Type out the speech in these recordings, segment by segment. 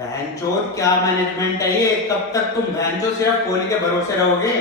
बहनचोद क्या मैनेजमेंट है ये? कब तक तुम बहनचोद सिर्फ कोहली के भरोसे रहोगे?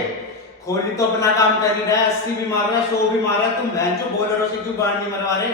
कोहली तो अपना काम कर ही रहा है, 80 भी मार रहा है, 100 भी मार रहा है। तुम बहनचोद बॉलरों से क्यों गांड नहीं मरवा रहे?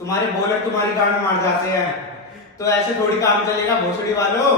तुम्हारे बॉलर तुम्हारी गांड मार जाते हैं, तो ऐसे थोड़ी काम चलेगा भोसड़ी वालों।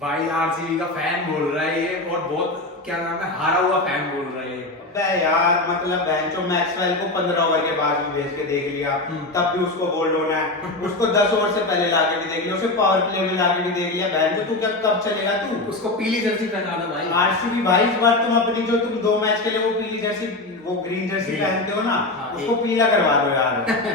भाई आरसीबी का फैन बोल रहा है ये, और बहुत क्या नाम है, हारा हुआ फैन बोल रहा है ये। अबे यार मतलब बेंचो मैक्सवेल को 15 ओवर के बाद भी भेज के देख लिया, तब भी उसको बोल्ड होना है। उसको 10 ओवर से पहले लाके भी देख लिया, उसे पावर प्ले में लाके भी देख लिया। बेंचो तू क्या कब चलेगा तू? उसको पीली जर्सी पहना दो भाई। आरसीबी भाई इस बार तुम अपनी जो तुम 2 मैच के लिए वो पीली जर्सी, वो ग्रीन जर्सी पहनते हो ना, उसको पीला करवा दो यार।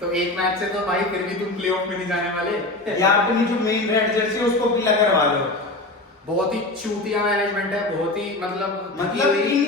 तो एक मैच से तो भाई फिर भी तुम प्लेऑफ में नहीं जाने वाले। या अपनी जो मेन रेड जर्सी है उसको पीला करवा दो। बहुत ही चूतिया मैनेजमेंट है, बहुत ही मतलब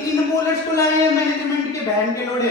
इन बॉलर्स को लाए हैं मैनेजमेंट के बहन के लोड़े।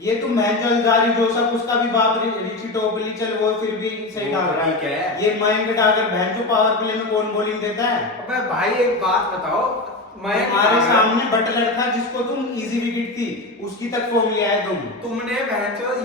ये तुम मैच अलजारी जोसफ, उसका भी बाप रिची टोपली, चल वो फिर भी सही डाल रहा है। ये मयंक डागर बहन जो पावर प्ले में कौन बॉलिंग देता है? अबे भाई एक बात बताओ, हमारे सामने बटलर था जिसको तुम इजी विकेट थी उसकी तक फॉर्म लिया है तुमने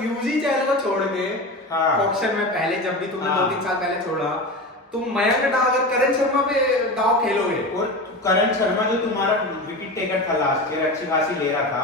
यूजी चैनल को छोड़ के ऑक्शन में पहले जब भी तुमने 2-3 साल पहले छोड़ा, तुम मयंक डागर करण शर्मा पे दाव खेलोगे। और करण शर्मा जो तुम्हारा विकेट टेकर था लास्ट ईयर, अच्छी खासी ले रहा था,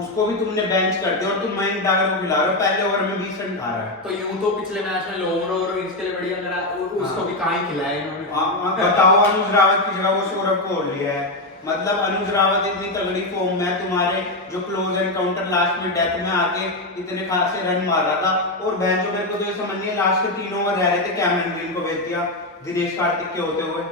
उसको भी तुमने बेंच कर दिया और तुम मयंक डागर को खिला रहे हो, पहले ओवर में 20 रन खा रहा है। तो यूं तो पिछले मैच में लोवर और इसके लिए बढ़िया लगा, उसको भी कहां ही खिलाया इन्होंने। बताओ अनुज रावत की जगह वो सौरभ को लिया है। मतलब अनुज रावत इतनी तगड़ी फॉर्म में, तुम्हारे जो क्लोज एनकाउंटर लास्ट में डेथ में आके इतने खासे रन मार रहा था, और बेंचो मेरे को तो ये समझ नहीं है, लास्ट के 3 ओवर रह रहे थे, कैमरन ग्रीन को भेज दिया दिनेश कार्तिक के होते हुए।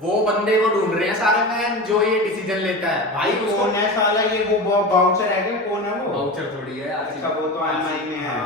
वो बंदे को ढूंढ रहे हैं सारे फैन जो ये डिसीजन लेता है। भाई कौन है साला ये? वो बाउंसर है क्या? कौन है वो? बाउंसर थोड़ी है। अच्छा वो तो एमआई में है।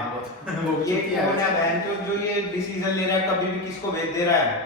ये कौन है बेंचो जो ये डिसीजन ले रहा है, कभी भी किसको भेज दे रहा है?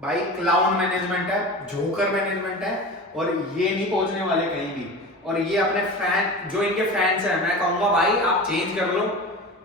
भाई क्लाउन मैनेजमेंट है, जोकर मैनेजमेंट है, और ये नहीं पहुंचने वाले कहीं भी। और ये अपने फैन, जो इनके फैंस हैं, मैं कहूंगा भाई आप चेंज कर लो,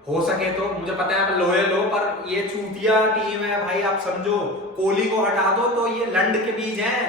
हो सके तो। मुझे पता है लॉयल हो, पर ये चूतिया टीम है भाई, आप समझो। कोहली को हटा दो तो ये लंड के बीज हैं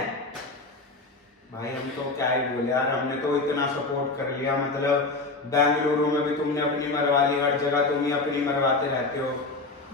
भाई। हम तो क्या ही बोले यार, हमने तो इतना सपोर्ट कर लिया, मतलब बेंगलुरु में भी तुमने अपनी मरवा ली, हर जगह तुम ही अपनी मरवाते रहते हो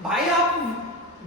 भाई। आप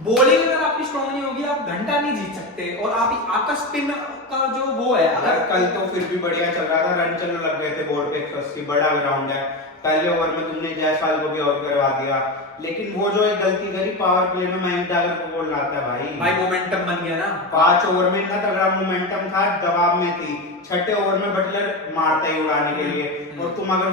बॉलिंग अगर आपकी स्ट्रॉन्ग नहीं होगी, आप घंटा नहीं जीत सकते। और आपका स्पिन का जो वो है, अगर कल तो फिर भी बढ़िया चल रहा था, रन चलने लग गए थे बोर्ड पे 180, बड़ा ग्राउंड है। पहले ओवर में तुमने जायसवाल को भी आउट करवा दिया, लेकिन वो जो एक गलती करी पावर प्ले में, मयंक डागर को बोल लाता है भाई मोमेंटम बन गया ना। 5 ओवर में इतना तगड़ा मोमेंटम था, दबाव में थी। 6ठे ओवर में बटलर मारता ही उड़ाने के लिए, और तुम अगर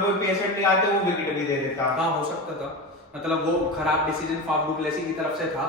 कोई पेशेंट नहीं आते वो विकेट भी दे देता। हाँ हो सकता था, मतलब वो खराब डिसीजन फाफ डू प्लेसी की तरफ से था।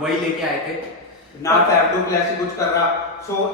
वही लेके आए थे ना, फाफ डू प्लेसी कुछ कर रहा,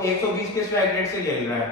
120 के स्ट्राइक रेट से खेल रहा है।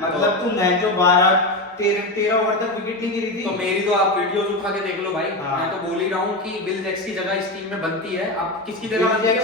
मतलब तुम मैच जो 12-13 ओवर तक विकेट नहीं गिरी थी। तो मेरी तो आप वीडियोस उठा के देख लो भाई। मैं तो बोल ही रहा हूँ कि विल जैक्स की जगह इस टीम में बनती है। अब किसकी जगह बनती है?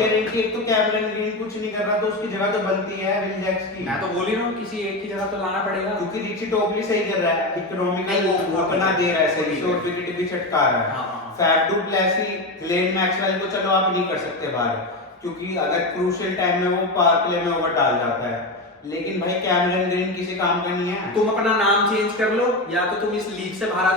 गारंटी एक तो कैमरन ग्रीन कुछ नहीं कर रहा, तो उसकी जगह तो बनती है विल जैक्स की। मैं तो बोल ही रहा हूँ किसी एक की जगह तो लाना पड़ेगा, क्योंकि रिची टोपली सही कर रहा है, इकोनॉमिकल वो अपना दे रहा है, सही शॉर्ट विकेट भी छटका रहा है। Faf du Plessis, Glenn Maxwell को चलो आप नहीं कर सकते बाहर, क्योंकि अगर क्रूशियल टाइम में वो पावर प्ले में ओवर डाल जाता है, लेकिन भाई कैमरन ग्रीन किसी काम का नहीं है। तुम अपना नाम चेंज कर लो, या तो तुम इस लीग से बाहर आ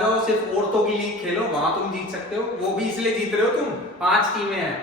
जाओ, सिर्फ औरतों की लीग खेलो, वहां तुम जीत सकते हो। वो भी इसलिए जीत रहे हो तुम, 5 टीमें हैं।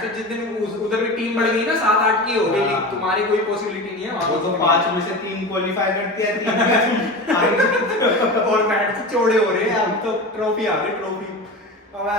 तो जिस दिन उधर की टीम बढ़ गई ना, 7-8 की हो गई लीग, तुम्हारी कोई पॉसिबिलिटी नहीं है वहां। वो तो 5 में से 3 क्वालीफाई करते हैं, 3 में और मैच से चौड़े हो रहे हैं। अब तो ट्रॉफी आ गई, ट्रॉफी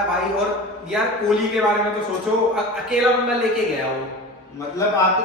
भाई। और यार कोहली के बारे में तो सोचो, अकेला बंदा लेके गया वो। मतलब आप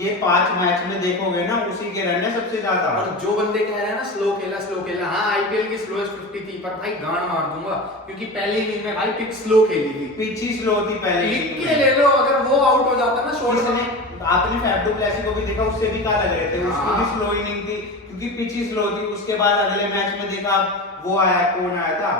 ये 5 मैच में देखोगे ना, उसी के रन है सबसे ज्यादा। और जो बंदे कह रहे हैं ना स्लो खेला, हाँ आईपीएल की स्लोएस्ट 50 थी, पर भाई गांड मार दूंगा, क्योंकि पहली इनिंग में भाई पिच स्लो खेली थी, पिच ही स्लो थी पहले। लिख के ले लो, अगर वो आउट हो जाता ना शॉर्ट में। आपने फाफ डू प्लेसी को भी देखा, उससे भी कहा लग रहे थे, उसकी भी स्लो इनिंग थी, क्योंकि पिच ही स्लो थी। उसके बाद अगले मैच में देखा वो आया, कौन आया था?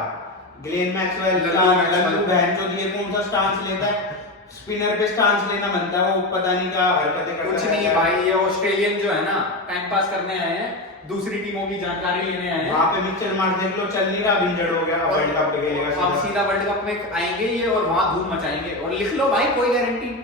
Glenn Maxwell. लल्लू बहन जो ये कौन सा स्टांस लेता है, स्पिनर पे स्टांस लेना बनता है, वो पता नहीं क्या हरकतें करता है। कुछ नहीं है भाई, ये ऑस्ट्रेलियन जो है ना, टाइम पास करने आए हैं, दूसरी टीमों की जानकारी लेने आए हैं। वहां पे मिचेल मार्श देख लो, चल नहीं रहा, इंजर्ड हो गया, वर्ल्ड कप पे खेलेगा, अब सीधा वर्ल्ड कप में आएंगे ये, और वहां धूम मचाएंगे। और लिख लो भाई, कोई गारंटी,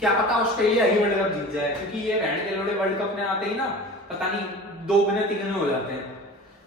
क्या पता ऑस्ट्रेलिया ही वर्ल्ड कप जीत जाए, क्योंकि ये बहन के लोड़े वर्ल्ड कप में आते ही ना, पता नहीं 2 गुने 3 गुने हो जाते हैं।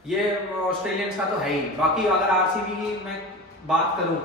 ये ऑस्ट्रेलियंस का तो है ही। बाकी अगर आरसीबी की मैं बात करूं,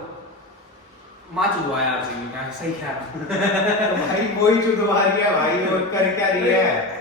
माँ चुदवाया आरसीबी का, सही कह रहा हूँ। तो भाई वही चुदवा रही है भाई, और कर क्या रही है।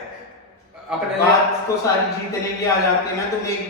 अपने बात तो सारी जीत लेंगे आ जाते हैं ना, तुम एक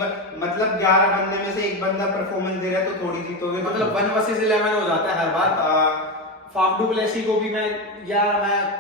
मतलब 11 बंदे में से एक बंदा परफॉर्मेंस दे रहा है तो थोड़ी जीतोगे। मतलब 1 वर्सेस 11 हो जाता है हर बार। फाफ डू प्लेसी को भी मैं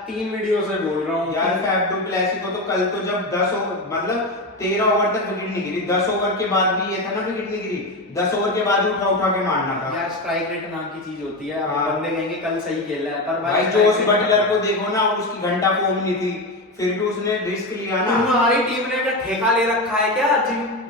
3 वीडियो से बोल रहा हूँ यार फाफ डू प्लेसी को तो कल तो जब 10 ओवर मतलब 13 ओवर तक विकेट नहीं गिरी, 10 ओवर के बाद भी ये था ना विकेट नहीं गिरी, 10 ओवर के बाद उठा उठा के मारना था यार। स्ट्राइक रेट नाम की चीज होती है, हाँ। बंदे कहेंगे कल सही खेला है, पर भाई जोस बटलर को देखो ना, उसकी घंटा फॉर्म नहीं थी, फिर भी उसने रिस्क लिया ना। तुम्हारी टीम ने क्या ठेका ले रखा है क्या?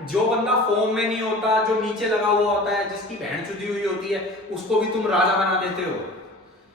जो बंदा फॉर्म में नहीं होता, जो नीचे लगा हुआ होता है, जिसकी बहन चुदी हुई होती है, उसको भी तुम राजा बना देते हो।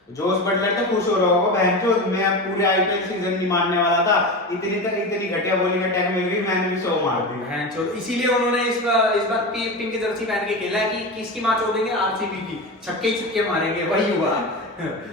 जोस बटलर तो खुश हो रहा होगा, बहन चोद मैं पूरे आईपीएल सीजन नहीं मानने वाला था, इतनी घटिया बॉलिंग अटैक मिल गई, मैंने भी 100 मार दी बहन चोद। इसीलिए उन्होंने इस बार पिंक की जर्सी पहन के खेला है कि किसकी मैच हो देंगे, आरसीबी की, छक्के ही छक्के मारेंगे, वही हुआ।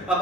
अब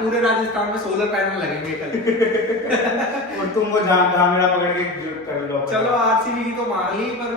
पूरे राजस्थान में सोलर पैनल लगेंगे कल। और तुम वो झांगड़ा पकड़ के कर लो। चलो आरसीबी की तो मार ली, पर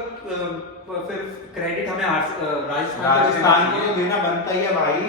फिर क्रेडिट हमें राजस्थान को तो देना बनता ही है भाई।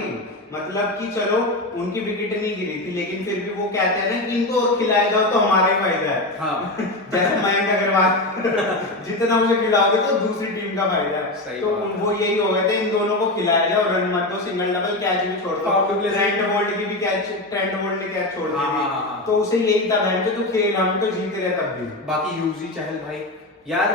मतलब कि चलो उनकी विकेट नहीं गिरी थी, लेकिन फिर भी वो कहते हैं ना कि इनको और खिलाया जाओ तो हमारा ही फायदा है। हाँ। जैसे मयंक अग्रवाल जितना उसे खिलाओगे तो दूसरी टीम का फायदा है। तो वो यही हो गए थे, इन दोनों को खिलाया जाओ, रन मत दो, सिंगल डबल कैच भी छोड़ दो। ट्रेंट बोल्ट की भी कैच, ट्रेंट बोल्ट ने कैच छोड़ दी थी, तो उसे यही था बहन तू खेल, हम तो जीते रहे तब भी। बाकी यूजी चहल भाई यार,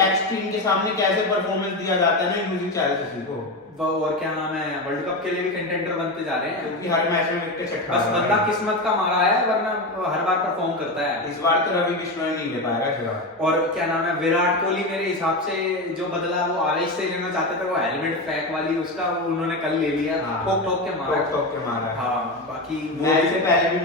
एक्स टीम के सामने कैसे परफॉर्मेंस दिया जाता है ना यूजी चहल किसी को, और क्या नाम है, वर्ल्ड कप के लिए भी कंटेंडर बनते जा रहे हैं, क्योंकि हर मैच में विकेट छटका बस बंदा किस्मत का मारा है, वरना हर बार परफॉर्म करता है। इस बार तो रवि बिश्नोई नहीं ले पाएगा जवाब। और क्या नाम है, विराट कोहली मेरे हिसाब से जो बदला वो आवेश से लेना चाहते थे, वो हेलमेट पैक वाली उसका उन्होंने कल ले लिया, ठोक के मारा। हाँ, बाकी मैच से पहले भी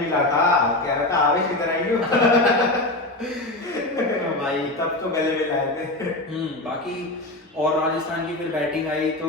मिला था, कह रहा था आवेश इधर आइए भाई, तब तो गले में लाए थे। बाकी और राजस्थान की फिर बैटिंग आई तो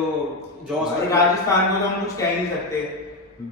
राजस्थान को तो हम कुछ कह ही नहीं सकते,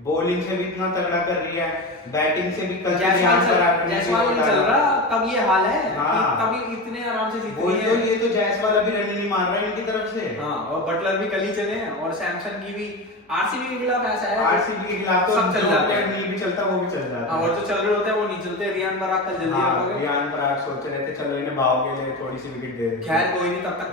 बॉलिंग से भी इतना तगड़ा कर रही है, बैटिंग से भी कल जायसवाल नहीं चल रहा, तब ये हाल है हाँ। कि तभी इतने आराम से जीत रही है। ये तो जायसवाल अभी रन नहीं मार रहा है इनकी तरफ से। हाँ, और बटलर भी कल ही चले हैं, और सैमसन की भी। आरसीबी के खिलाफ ऐसा है, आरसीबी के खिलाफ तो सब चल जाते हैं, नहीं भी चलता वो भी चल जाता है, और जो चल रहे होते हैं वो नहीं चलते। रियान पराग कल जल्दी आ गए, रियान पराग सोच रहे थे चलो इन्हें भाव के लिए थोड़ी सी विकेट दे दें, खैर कोई नहीं, तब तक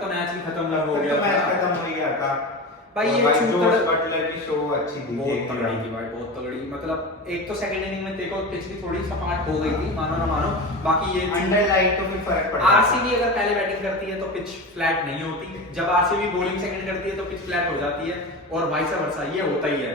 तो मैच भी खत्म हो गया, मैच खत्म हो गया था भाई। ये जोस बटलर की शो अच्छी थी, बहुत तगड़ी थी भाई, बहुत तगड़ी। मतलब एक तो सेकंड इनिंग में देखो पिच भी थोड़ी सपाट हो गई थी, मानो ना मानो, बाकी ये अंडर लाइट तो फिर फर्क पड़ता है। आरसीबी अगर पहले बैटिंग करती है तो पिच फ्लैट नहीं होती, जब आरसीबी बॉलिंग सेकंड करती है तो पिच फ्लैट हो जाती है, और वाइस वर्सा, ये होता ही है।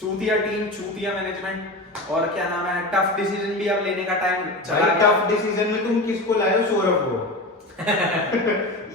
चूतिया टीम, चूतिया मैनेजमेंट, और क्या नाम है, टफ डिसीजन भी अब लेने का टाइम चला गया। टफ डिसीजन में तुम किसको लाए हो? सौरभ को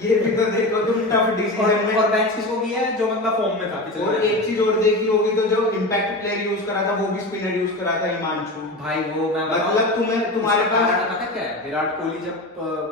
ये भी तो देखो तुम, टफ डिसीजन में। और बेंच किसको किया है? जो बंदा फॉर्म में था पिछले। और एक चीज और देखी होगी तो जो इंपैक्ट प्लेयर यूज करा था वो भी स्पिनर यूज करा था, हिमांशु भाई। वो मैं मतलब तुम्हारे पास पता क्या है, विराट कोहली जब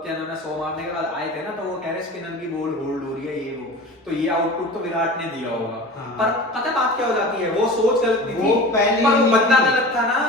क्या नाम है 100 मारने के बाद आए थे ना, तो वो कह रहे स्पिनर की बॉल होल्ड हो रही है, ये वो, तो ये आउटपुट तो विराट ने दिया होगा। हाँ। पर पता बात क्या हो जाती है, वो सोच गलत थी, वो पहले पर ही बंदा गलत था ना।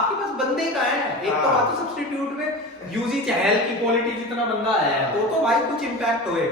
आपके पास बंदे का है, एक तो बात तो सब्स्टिट्यूट में यूजी चहल की क्वालिटी जितना बंदा है, तो भाई कुछ इंपैक्ट होए।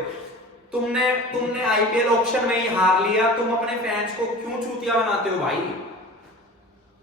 तुमने आईपीएल ऑक्शन में ही हार लिया, तुम अपने फैंस को क्यों चूतिया बनाते हो भाई?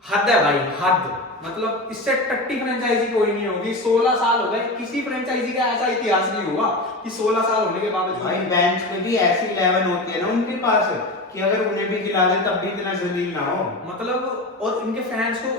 हद है भाई, हद। मतलब इससे टट्टी फ्रेंचाइजी कोई नहीं होगी। 16 साल हो गए, किसी फ्रेंचाइजी का ऐसा इतिहास नहीं हुआ कि 16 साल होने के बावजूद। भाई बेंच में भी ऐसी 11 होती है ना उनके पास कि अगर उन्हें भी खिला दे तब भी इतना जलील ना हो। मतलब और इनके फैंस को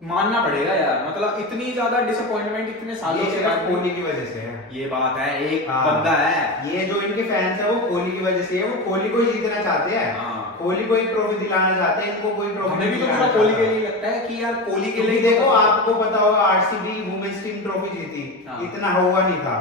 मानना पड़ेगा यार, मतलब इतनी ज्यादा डिसअपॉइंटमेंट इतने सालों से कोहली की वजह से है। ये बात है, एक बंदा है, ये जो इनके फैंस है वो कोहली की वजह से है, वो कोहली को ही जीतना चाहते हैं, कोहली को ही ट्रॉफी दिलाना चाहते हैं, इनको कोई ट्रॉफी हमें भी तो पूरा कोहली के लिए लगता है कि यार कोहली के लिए। देखो आपको पता होगा आरसीबी वुमेन्स टीम ट्रॉफी जीती, इतना हुआ नहीं था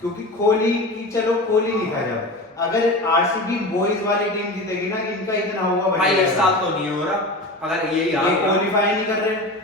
क्योंकि कोहली की, चलो कोहली नहीं था जब, अगर आरसीबी बॉयज वाली टीम जीतेगी ना, इनका इतना हुआ भाई इस साल तो नहीं हो रहा, अगर यही क्वालीफाई नहीं कर रहे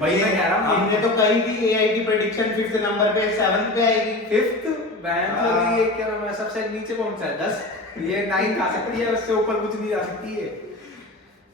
भाई। मैं कह रहा हूं हमने तो कही थी एआई की प्रेडिक्शन 5th नंबर पे 7th पे आएगी। 5th बैंड वाली ये क्या नाम है, सबसे नीचे कौन सा है? 10, ये 9 आ सकती है, उससे ऊपर कुछ नहीं जा सकती है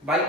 भाई।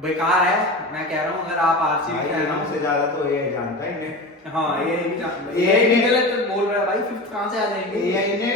बेकार है। मैं कह रहा हूँ अगर आप आरसीबी फैन हो हमसे ज्यादा तो ये जानता है इन्हें। हाँ ये भी जानता है, ये भी गलत बोल रहा है भाई, फिफ्थ कहाँ से आ जाएंगे? एआई ने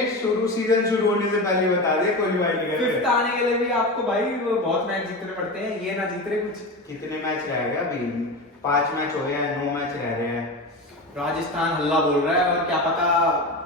सीजन शुरू होने से पहले बता दिया क्वालीफाई नहीं कर फिफ्थ आने के लिए भी आपको भाई वो बहुत मैच जीतने पड़ते हैं, ये ना जीत रहे कुछ। कितने मैच रह गए अभी? 5 मैच हो गए हैं, 9 मैच रह रहे हैं। राजस्थान हल्ला बोल रहा है और क्या पता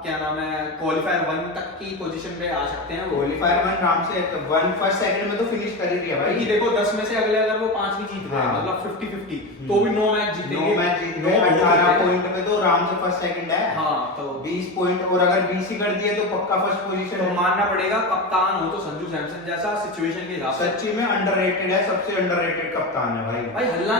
क्या नाम है क्वालिफायर 1 तक की पोजीशन पे आ सकते हैं वो। क्वालीफायर 1 नाम से 1 फर्स्ट सेकंड में तो फिनिश कर ही दिया भाई। क्योंकि देखो 10 में से अगले अगर वो 5 भी जीत रहे हैं, हाँ। मतलब 50-50 तो भी 9 मैच जीतेंगे। 9 मैच जीत गए, 18 पॉइंट पे तो आराम से फर्स्ट सेकंड है। हाँ तो 20 पॉइंट, और अगर 20 ही कर दिए तो पक्का फर्स्ट पोजीशन तो है। मानना पड़ेगा कप्तान हो तो संजू सैमसन जैसा सिचुएशन के हिसाब से। सच्ची में अंडररेटेड है, सबसे अंडररेटेड कप्तान है भाई। भाई हल्ला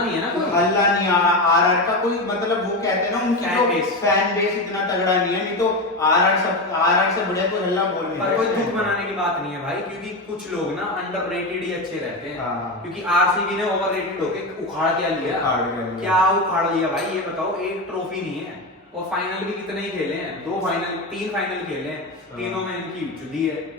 नहीं है ना कोई। हल्ला नहीं, आरआर का कोई मतलब वो कहते हैं ना उनकी Fan जो base। फैन बेस इतना तगड़ा नहीं है, नहीं तो आरआर से बढ़िया कोई हल्ला बोल नहीं पर कोई सकते। दुख मनाने की बात नहीं है भाई, क्योंकि कुछ लोग ना अंडररेटेड ही अच्छे रहते हैं। हाँ। क्योंकि आरसीबी ने ओवररेटेड होके उखाड़ क्या लिया? उखाड़ क्या लिया। क्या उखाड़ लिया भाई ये बताओ? एक ट्रॉफी नहीं है, और फाइनल भी कितने ही खेले हैं, 2 फाइनल 3 फाइनल खेले हैं, तीनों में इनकी जुदी है।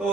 तो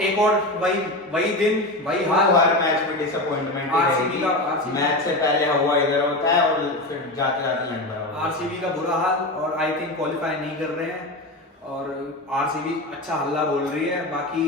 एक और वही दिन वही हाल। हर मैच में डिसअपॉइंटमेंट आरसीबी का मैच से पहले हुआ इधर होता है और फिर जाते जाते लंबा होता है। आरसीबी का बुरा हाल, और आई थिंक क्वालिफाई नहीं कर रहे हैं, और आरसीबी अच्छा हल्ला बोल रही है। बाकी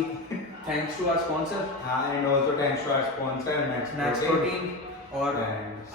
थैंक्स टू आवर स्पॉन्सर, हाँ, and also thanks to our sponsor Max Protein. और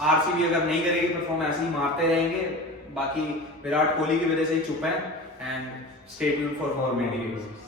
आरसीबी अगर नहीं करेगी परफॉर्म, ऐसे ही मारते रहेंगे। बाकी विराट कोहली की वजह से ही चुप है। And stay tuned for more videos.